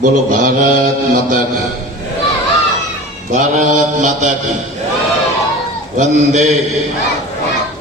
बोलो भारत माता की, भारत माता की, वंदे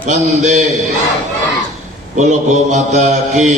वंदे। बोलो गौ माता की,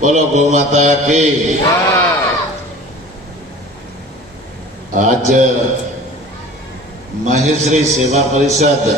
बोलो गौ माता की। आज माहेश्वरी सेवा परिषद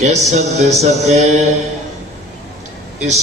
केसर देसर के इस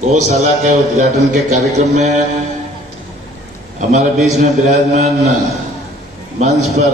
गौशाला के उद्घाटन के कार्यक्रम में हमारे बीच में विराजमान मंच पर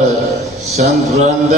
संत वृंद,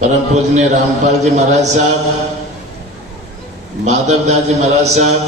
परम पूजनीय रामपाल जी महाराज साहब, माधवदास जी महाराज साहब,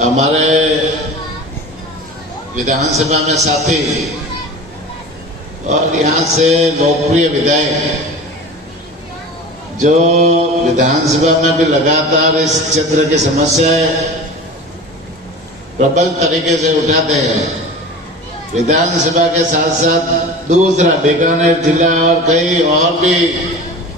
हमारे विधानसभा में साथी और यहाँ से लोकप्रिय विधायक जो विधानसभा में भी लगातार इस क्षेत्र की समस्याएं प्रबल तरीके से उठाते हैं। विधानसभा के साथ साथ दूसरा बीकानेर जिला और कई और भी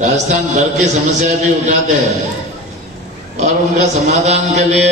राजस्थान भर की समस्याएं भी उठाते हैं और उनका समाधान के लिए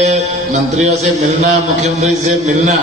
मंत्रियों से मिलना, मुख्यमंत्री से मिलना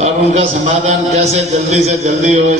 और उनका समाधान कैसे जल्दी से जल्दी हो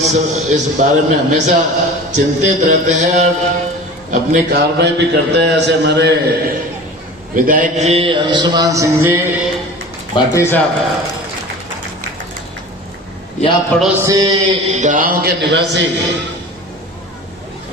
इस बारे में हमेशा चिंतित रहते हैं और अपनी कार्रवाई भी करते हैं। ऐसे हमारे विधायक जी अंशुमान सिंह जी भाटी साहब, या पड़ोसी गांव के निवासी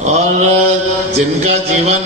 और जिनका जीवन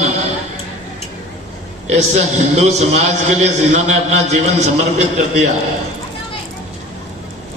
इस हिंदू समाज के लिए जिन्होंने अपना जीवन समर्पित कर दिया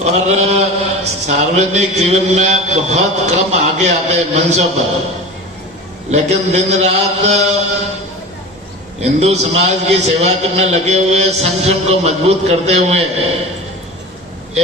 और सार्वजनिक जीवन में बहुत कम आगे आते हैं मंचों पर, लेकिन दिन रात हिंदू समाज की सेवा में लगे हुए संगठन को मजबूत करते हुए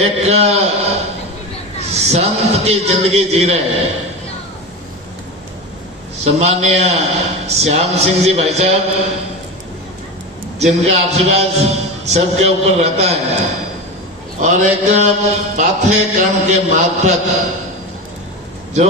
एक संत की जिंदगी जी रहे हैं। सम्मानीय श्याम सिंह जी भाई साहब, जिनका आशीर्वाद सबके ऊपर रहता है और एक पाठ्यक्रम के मार्फत जो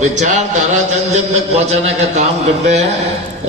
विचारधारा जन जन तक पहुंचाने का काम करते हैं,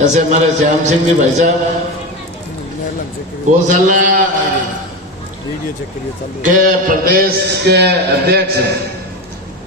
ऐसे हमारे श्याम सिंह जी भाई साहब गौशाला के प्रदेश के अध्यक्ष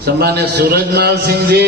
सम्मानित सूरजमाल सिंह जी,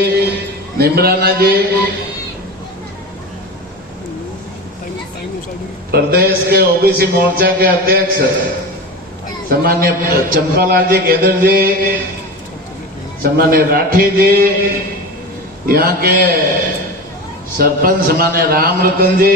निमराना जी, प्रदेश के ओबीसी मोर्चा के अध्यक्ष सम्मान्य चंपालाल जी केदर जी, सम्मान्य राठी जी, यहाँ के सरपंच सम्मान्य राम रतन जी,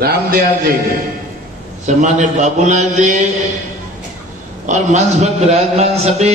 रामदयाल जी, सम्मान्य बाबूलाल जी और मंच पर विराजमान सभी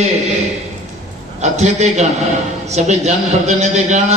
अतिथिगण, सभी जनप्रतिनिधिगण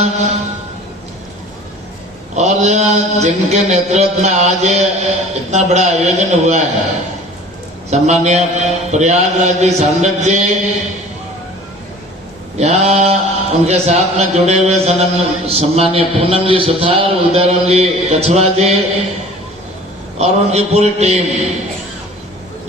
और जिनके नेतृत्व में आज इतना बड़ा आयोजन हुआ है, सम्मानीय प्रयागराज जी सांडक जी, यहाँ उनके साथ में जुड़े हुए सम्मानीय पूनम जी सुथार, उदयराम जी कछवा जी और उनकी पूरी टीम,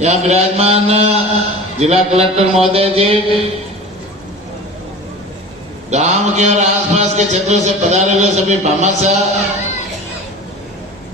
यहाँ विराजमान जिला कलेक्टर महोदय जी, गांव के और आसपास के क्षेत्रों से पधारे हुए सभी भामाशाह,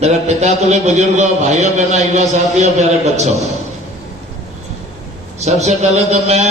मेरे पिता तुल्य बुजुर्गों, भाइयों बहनों, युवा साथियों, प्यारे बच्चों, सबसे पहले तो मैं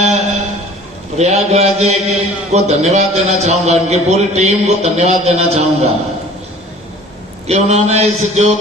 प्रयागराज जी को धन्यवाद देना चाहूंगा, उनकी पूरी टीम को धन्यवाद देना चाहूंगा कि उन्होंने इस जो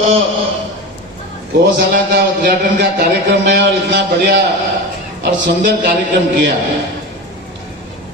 गौशाला का उद्घाटन का कार्यक्रम है और इतना बढ़िया और सुंदर कार्यक्रम किया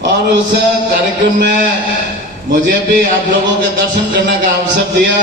और उस कार्यक्रम में मुझे भी आप लोगों के दर्शन करने का अवसर दिया,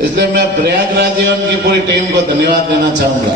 इसलिए मैं प्रयागराज जी और उनकी पूरी टीम को धन्यवाद देना चाहूंगा।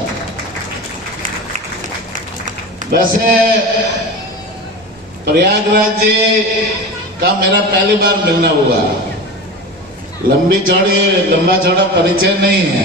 वैसे प्रयागराज जी का मेरा पहली बार मिलना हुआ, लंबा चौड़ा परिचय नहीं है।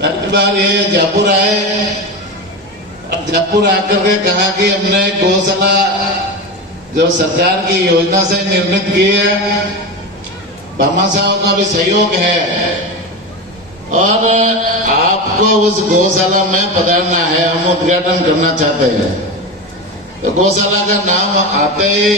पहली बार ये जयपुर आए और जयपुर आकर के कहा कि हमने गौशाला जो सरकार की योजना से निर्मित की है, भामाशाहों का भी सहयोग है और आपको उस गौशाला में पधारना है, हम उद्घाटन करना चाहते हैं। तो गौशाला का नाम आते ही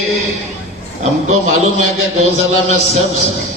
हमको मालूम है कि गौशाला में सब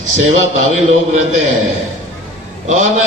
सेवा भावी लोग रहते हैं और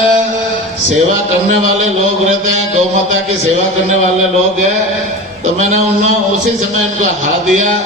सेवा करने वाले लोग रहते हैं, गौ माता की सेवा करने वाले लोग हैं। तो मैंने उसी समय इनको हाँ दिया,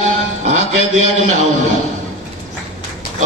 हाँ कह दिया कि मैं आऊंगा।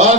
और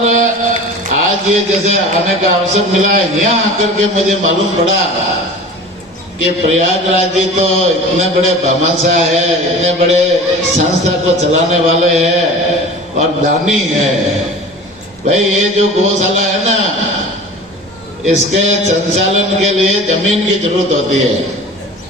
आज ये जैसे आने का अवसर मिला है, यहाँ आकर के मुझे मालूम पड़ा कि प्रयागराज जी तो इतने बड़े भामाशाह है, इतने बड़े संस्था को चलाने वाले हैं और दानी है। भाई ये जो गौशाला है ना, इसके संचालन के लिए जमीन की जरूरत होती है।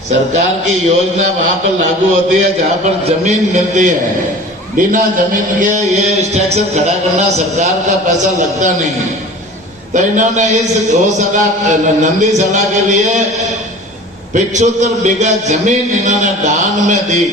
सरकार की योजना वहां पर लागू होती है जहां पर जमीन मिलती है। बिना जमीन के ये स्ट्रक्चर खड़ा करना सरकार का पैसा लगता नहीं। तो इन्होंने इस गौशाला नंदीशाला के लिए 75 बीघा जमीन इन्होंने दान में दी।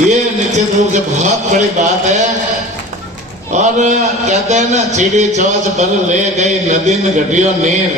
ये निश्चित रूप से बहुत बड़ी बात है। और कहते हैं ना, चिड़ी चौच बल ले गई नदी में घटियो नीर,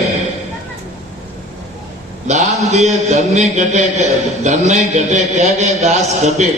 दान दिए धन नहीं घटे कह गए दास कबीर।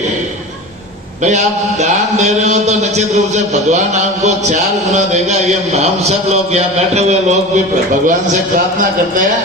भाई आप दान दे रहे हो तो निश्चित रूप से भगवान आपको 4 गुना देगा। ये हम सब लोग यहाँ बैठे हुए लोग भी भगवान से प्रार्थना करते हैं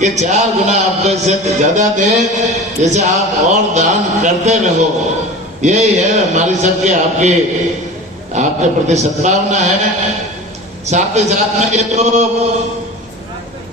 कि 4 गुना आपको इससे ज्यादा दे, जैसे आप और दान करते रहो। यही है हमारी सबकी आपके प्रति सद्भावना है। साथ ही साथ में ये तो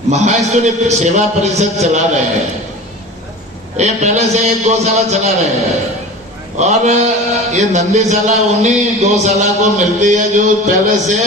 महाईश्वरी सेवा परिषद चला रहे हैं, ये पहले से एक गौशाला चला रहे हैं और ये नंदीशाला उन्हीं गौशाला को मिलती है जो पहले से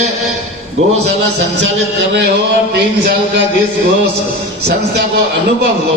गौशाला संचालित कर रहे हो और 3 साल का जिस गौ संस्था को अनुभव हो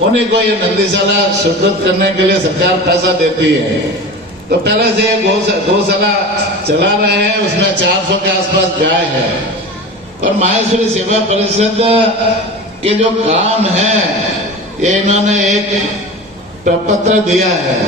उन्हीं को ये नंदीशाला स्वीकृत करने के लिए सरकार पैसा देती है। तो पहले से गौशाला चला रहे हैं, उसमें 400 के आसपास गाय है। और माहेश्वरी सेवा परिषद के जो काम है, ये इन्होंने एक प्रपत्र दिया है,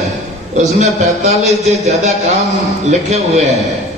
उसमें 45 से ज्यादा काम लिखे हुए हैं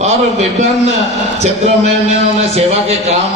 और विभिन्न क्षेत्रों में इन्होंने सेवा के काम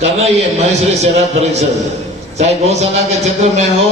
कर रही है माहेश्वरी सेवा परिषद। चाहे गौशाला के क्षेत्र में हो,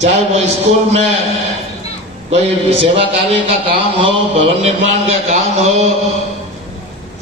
चाहे वो स्कूल में कोई सेवा कार्य का काम हो, भवन निर्माण का काम हो,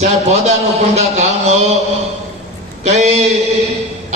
चाहे पौधारोपण का काम हो, कई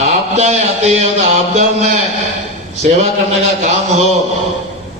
आपदाएं आती है तो आपदा में सेवा करने का काम हो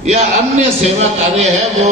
या अन्य सेवा कार्य है, वो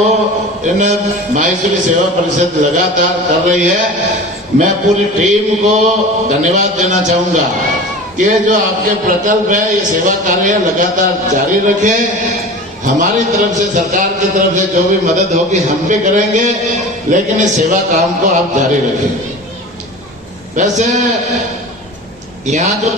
इन माहेश्वरी सेवा परिषद लगातार कर रही है। मैं पूरी टीम को धन्यवाद देना चाहूंगा कि जो आपके प्रकल्प है, ये सेवा कार्य लगातार जारी रखे। हमारी तरफ से, सरकार की तरफ से जो भी मदद होगी हम भी करेंगे, लेकिन इस सेवा काम को आप जारी रखें। वैसे यहाँ जो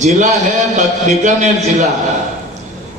जिला है बीकानेर जिला,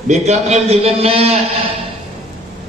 बीकानेर जिले में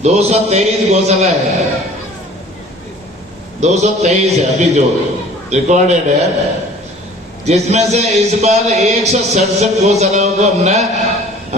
223 गौशाला है, 223 है अभी जो रिकॉर्डेड है, जिसमें से इस बार 167 गौशालाओं को हमने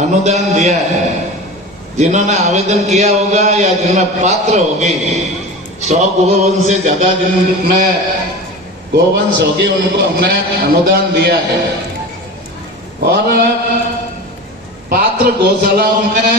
अनुदान दिया है। जिन्होंने आवेदन किया होगा या जिनमें पात्र होगी, 100 गोवंश से ज्यादा जिनमें गोवंश होगी उनको हमने अनुदान दिया है। और पात्र गौशालाओं में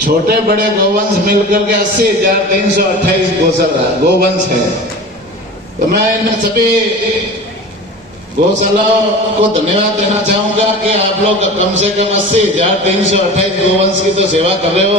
छोटे बड़े गोवंश मिलकर के 80,328 गोवंश है। तो मैं इन सभी गौशालाओं को धन्यवाद देना चाहूंगा कि आप लोग कम से कम 80,328 गोवंश की तो सेवा कर रहे हो।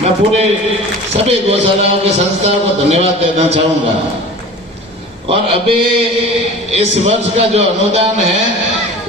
मैं पूरे सभी गौशालाओं की संस्था को धन्यवाद देना चाहूंगा। और अभी इस वर्ष का जो अनुदान है,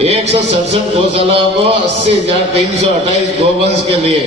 167 गौशालाओं को 80,328 गोवंश के लिए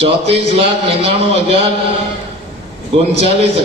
34,99,039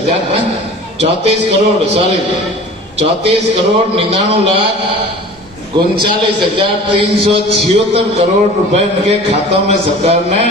34,99,39,376 करोड़ रुपए इनके खातों में सरकार ने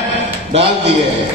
डाल दिए हैं।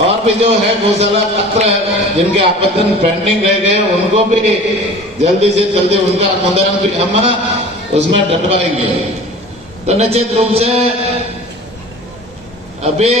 और भी जो है गौशाला पत्र जिनके आवेदन पेंडिंग रह गए, उनको भी जल्दी से जल्दी उनका अनुदान भी हम उसमें डटवाएंगे। तो निश्चित रूप से अभी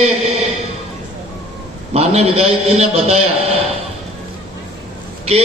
माननीय विधायक जी ने बताया कि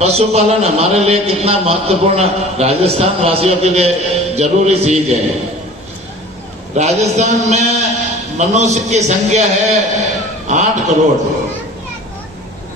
पशुपालन हमारे लिए कितना महत्वपूर्ण, राजस्थान वासियों के लिए जरूरी चीज है। राजस्थान में मनुष्य की संख्या है 8 करोड़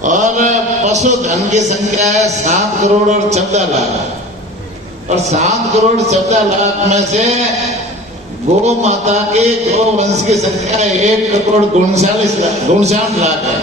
और पशुधन की संख्या है 7 करोड़ और 14 लाख। और 7 करोड़ 14 लाख में से गौ माता के गौ वंश की संख्या 1 करोड़ 59 लाख है।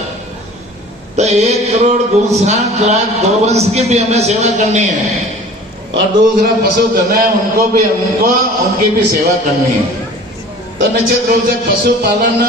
तो 1 करोड़ 59 लाख गौवंश की भी हमें सेवा करनी है और दूसरा पशुधन है हमको उनकी भी सेवा करनी है। तो निश्चित रूप से पशुपालन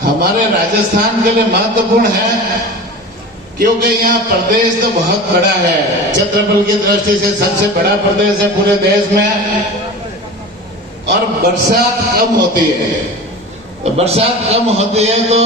हमारे राजस्थान के लिए महत्वपूर्ण है, क्योंकि यहाँ प्रदेश तो बहुत बड़ा है, क्षेत्रफल की दृष्टि से सबसे बड़ा प्रदेश है पूरे देश में, और बरसात कम होती है। तो बरसात कम होती है तो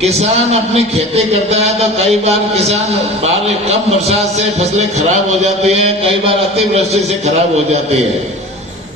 किसान अपनी खेती करता है, तो कई बार किसान कम बरसात से फसलें खराब हो जाती हैं, कई बार अतिवृष्टि से खराब हो जाती है।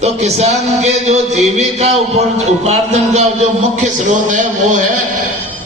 तो किसान के जो जीविका उपार्जन का जो मुख्य स्रोत है वो है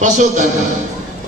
पशुधन,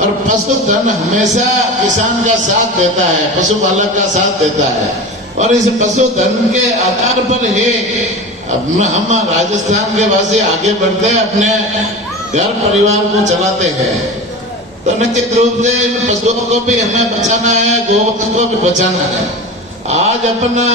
और पशुधन हमेशा किसान का साथ देता है, पशुपालक का साथ देता है। और इस पशुधन के आधार पर ही हम राजस्थान के वासी आगे बढ़ते हैं, अपने घर परिवार को चलाते हैं। तो निश्चित रूप से इन पशुओं को भी हमें बचाना है, गोवंश को भी बचाना है। आज अपना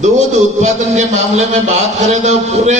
दूध उत्पादन के मामले में बात करें तो पूरे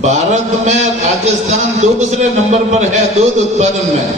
भारत में राजस्थान दूसरे नंबर पर है दूध उत्पादन में।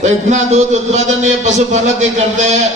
तो इतना दूध उत्पादन ये पशुपालक ही करते हैं,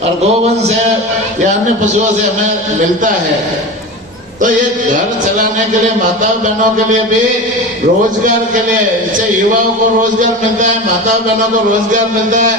और गोवंश है या अन्य पशुओं से हमें मिलता है। तो ये घर चलाने के लिए, माताओं बहनों के लिए भी रोजगार के लिए, इससे युवाओं को रोजगार मिलता है, माताओं बहनों को रोजगार मिलता है,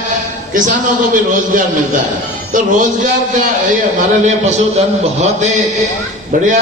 किसानों को भी रोजगार मिलता है। तो रोजगार का ये हमारे लिए पशुधन बहुत ही बढ़िया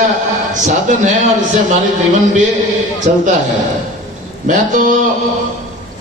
साधन है, और इससे हमारी जीवन भी चलता है। मैं तो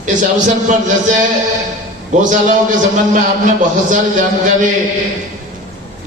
इस अवसर पर जैसे गौशालाओं के संबंध में आपने बहुत सारी जानकारी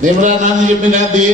निमरानंद जी भी ने दी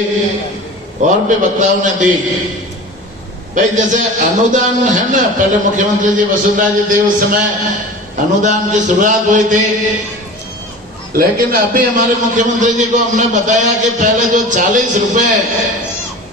और भी वक्ताओं ने दी। भाई जैसे अनुदान है ना, पहले मुख्यमंत्री जी वसुंधरा जी थे, उस समय अनुदान की शुरुआत हुई थी, लेकिन अभी हमारे मुख्यमंत्री जी को हमने बताया कि पहले जो 40 रुपए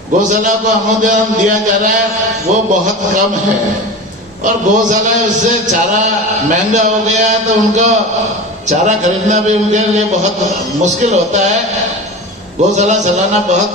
गौशाला को अनुदान दिया जा रहा है वो बहुत कम है, और गौशाला उससे चारा महंगा हो गया है, तो उनको चारा खरीदना भी उनके लिए बहुत मुश्किल होता है। गौशाला चलाना बहुत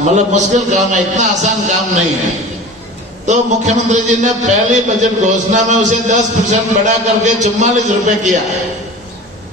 मतलब मुश्किल काम है, इतना आसान काम नहीं है। तो मुख्यमंत्री जी ने पहली बजट घोषणा में उसे 10% बढ़ा करके 44 रुपए किया,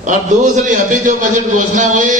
और दूसरी अभी जो बजट घोषणा हुई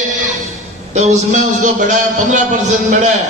तो उसमें उसको बढ़ाया 15% बढ़ाया,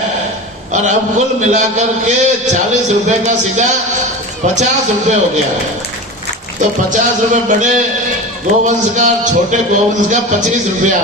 और अब कुल मिलाकर के 40 रुपए का सीधा 50 रुपए हो गया। तो 50 रुपए बड़े गोवंश का, छोटे गोवंश का 25 रुपया।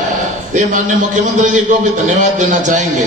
ये माननीय मुख्यमंत्री जी को भी धन्यवाद देना चाहेंगे।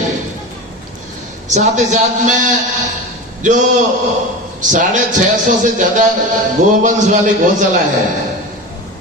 साथ ही साथ में जो 650 से ज्यादा गोवंश वाली गौशाला है,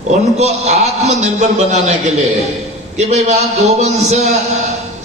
उनको आत्मनिर्भर बनाने के लिए कि भाई वहां गोवंश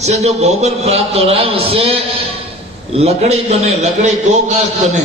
से जो गोबर प्राप्त हो रहा है उससे लकड़ी बने, लकड़ी गोकाष्ठ बने,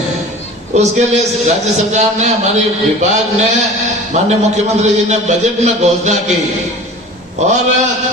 उसके लिए राज्य सरकार ने, हमारे विभाग ने, माननीय मुख्यमंत्री जी ने बजट में घोषणा की, और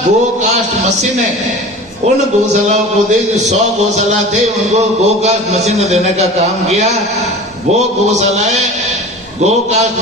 गोकाष्ठ मशीनें उन गौशालाओं को दी। जो 100 गौशाला थे उनको गोकाष्ठ मशीन देने का काम किया। वो गौशालाएं गोकाष्ठ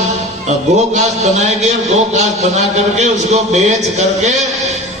बनाएगी, और गोकाष्ठ बना करके उसको बेच करके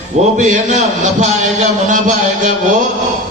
वो भी है ना नफा आएगा, मुनाफा आएगा, वो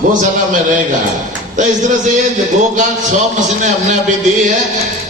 गौशाला में रहेगा। तो इस तरह से ये गोकाष्ठ 100 मशीनें हमने अभी दी है,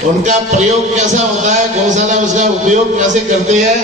उनका प्रयोग कैसा होता है, गौशाला उसका उपयोग कैसे करती है,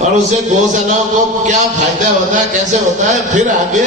और उससे गौशालाओं को क्या फायदा होता है, कैसे होता है, फिर आगे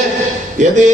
यदि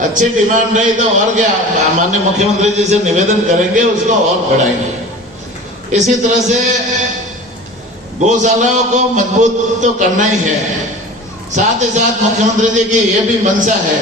अच्छी डिमांड रही तो और क्या माननीय मुख्यमंत्री जी से निवेदन करेंगे, उसको और बढ़ाएंगे। इसी तरह से गौशालाओं को मजबूत तो करना ही है। साथ ही साथ मुख्यमंत्री जी की ये भी मंशा है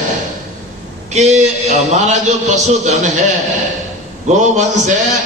कि हमारा जो पशुधन है, गोवंश है,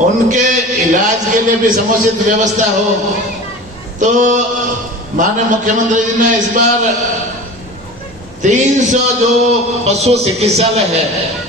उनके इलाज के लिए भी समुचित व्यवस्था हो। तो माननीय मुख्यमंत्री जी ने इस बार 300 जो पशु चिकित्सालय है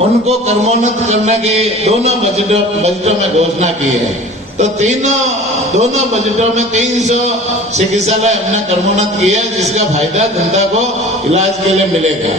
उनको कर्मोन्नत करने की दोनों बजटों में घोषणा की है। तो दोनों बजटों में 300 चिकित्सालय हमने कर्मोन्नत किया है, जिसका फायदा जनता को इलाज के लिए मिलेगा।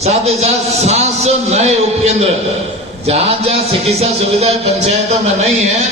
साथ ही साथ 700 नए उपकेंद्र जहाँ जहाँ चिकित्सा सुविधाएं पंचायतों में नहीं है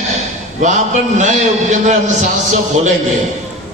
वहां पर नए उपकेंद्र हम 700 खोलेंगे।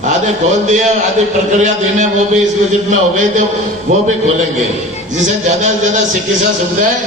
आधे खोल दिए, आधी प्रक्रिया दिन है वो भी इस विजिट में हो गई थे, वो भी खोलेंगे जिससे ज्यादा से ज्यादा चिकित्सा सुविधाएं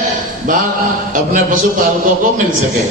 वहां अपने पशुपालकों को मिल सके।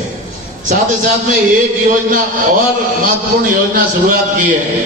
साथ ही साथ में एक योजना और महत्वपूर्ण योजना शुरुआत की है।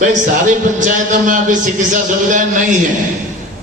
भाई सारी पंचायतों में अभी चिकित्सा सुविधाएं नहीं है।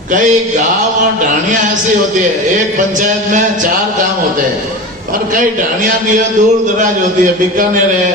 कई गांव और ढाणियां ऐसी होती है, एक पंचायत में 4 गांव होते हैं और कई ढाणियां भी है, दूर दराज होती है, बीकानेर है,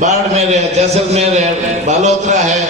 बाड़मेर है, जैसलमेर है, बालोतरा है,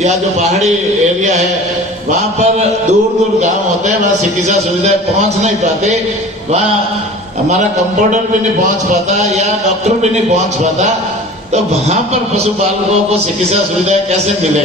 या जो पहाड़ी एरिया है वहां पर दूर दूर गांव होते हैं, वहां चिकित्सा सुविधाएं पहुंच नहीं पाती, वहां हमारा कंपाउंडर भी नहीं पहुंच पाता या डॉक्टर भी नहीं पहुंच पाता। तो वहां पर पशुपालकों को चिकित्सा सुविधाएं कैसे मिले?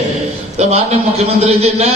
तो माननीय मुख्यमंत्री जी ने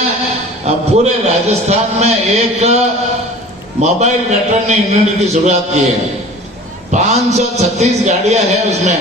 पूरे राजस्थान में एक मोबाइल वेटरनरी यूनिट की शुरुआत की है। 536 गाड़ियां हैं उसमें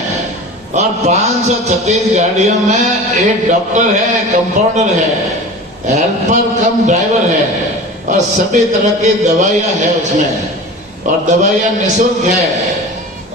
और 536 गाड़ियों में एक डॉक्टर है, कंपाउंडर है, हेल्पर कम ड्राइवर है और सभी तरह की दवाइयां है उसमें और दवाइयां निःशुल्क है।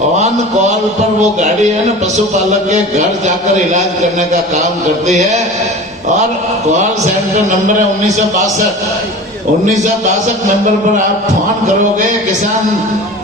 ऑन कॉल पर वो गाड़ी है ना पशुपालक के घर जाकर इलाज करने का काम करती है और कॉल सेंटर नंबर है 1962 नंबर पर आप फोन करोगे, किसान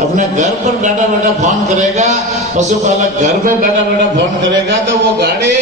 अपने घर पर बैठा बैठा फोन करेगा, पशुपालक घर पे बैठा बैठा फोन करेगा तो वो गाड़ी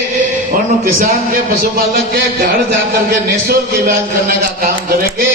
और किसान के पशुपालक के घर जाकर के निःशुल्क इलाज करने का काम करेगी।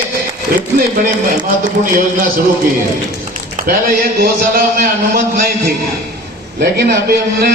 इतनी बड़ी महत्वपूर्ण योजना शुरू की है। पहले ये गौशाला में अनुमति नहीं थी, लेकिन अभी हमने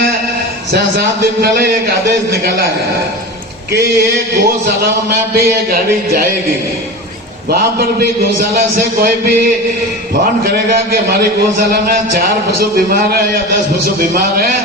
7 दिन पहले एक आदेश निकाला है कि ये गौशालाओं में भी ये गाड़ी जाएगी। वहां पर भी गौशाला से कोई भी फोन करेगा कि हमारी गौशाला में 4 पशु बीमार है या 10 पशु बीमार है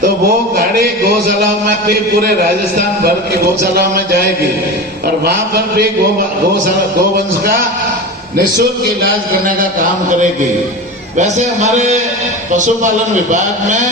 तो वो गाड़ी गौशाला में भी पूरे राजस्थान भर की गौशाला में जाएगी और वहां पर भी गौवंश का निःशुल्क इलाज करने का काम करेगी। वैसे हमारे पशुपालन विभाग में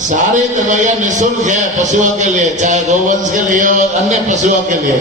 सारी दवाइयां निःशुल्क है पशुओं के लिए, चाहे गौवंश के लिए और अन्य पशुओं के लिए।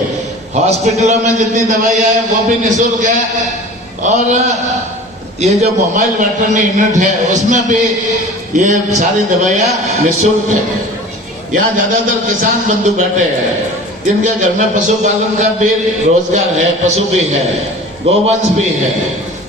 हॉस्पिटलों में जितनी दवाइयां है वो भी निःशुल्क है और ये जो मोबाइल वेटरनरी यूनिट है उसमें भी ये सारी दवाइयां निःशुल्क है। यहाँ ज्यादातर किसान बंधु बैठे हैं जिनके घर में पशुपालन का भी रोजगार है, पशु भी है, गोवंश भी है,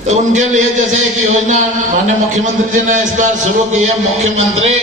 तो उनके लिए जैसे एक योजना माननीय मुख्यमंत्री जी ने इस बार शुरू की है, मुख्यमंत्री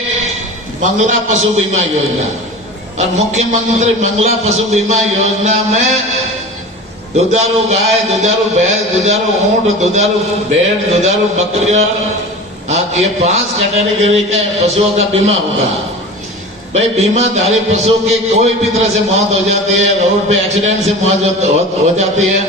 मंगला पशु बीमा योजना। और मुख्यमंत्री मंगला पशु बीमा योजना में दुधारू गाय, दुधारू भैंस, दुधारू ऊंट, दुधारू भेड़, दुधारू बकरी और ये 5 कैटेगरी के पशुओं का बीमा होगा। भाई बीमाधारी पशु की कोई भी तरह से मौत हो जाती है, रोड पे एक्सीडेंट से मौत हो जाती है,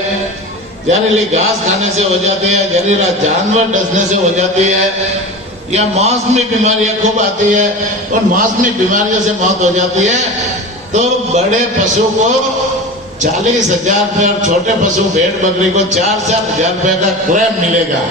जहरीली घास खाने से हो जाती है, जहरीला जानवर डसने से हो जाती है, या मौसमी बीमारियां खूब आती है और मौसमी बीमारियों से मौत हो जाती है, तो बड़े पशु को 40,000 रुपये और छोटे पशु भेड़ बकरी को 4-4 हजार रुपये का क्लेम मिलेगा।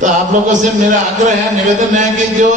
तो आप लोगों से मेरा आग्रह है, निवेदन है कि जो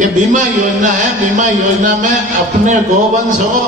ये बीमा योजना है, बीमा योजना में अपने गोवंश हो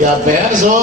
या भैंस हो,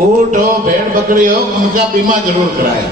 ऊंट हो, भेड़ बकरी हो, उनका बीमा जरूर कराएं।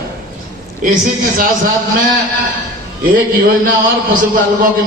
इसी के साथ साथ में एक योजना और पशुपालकों की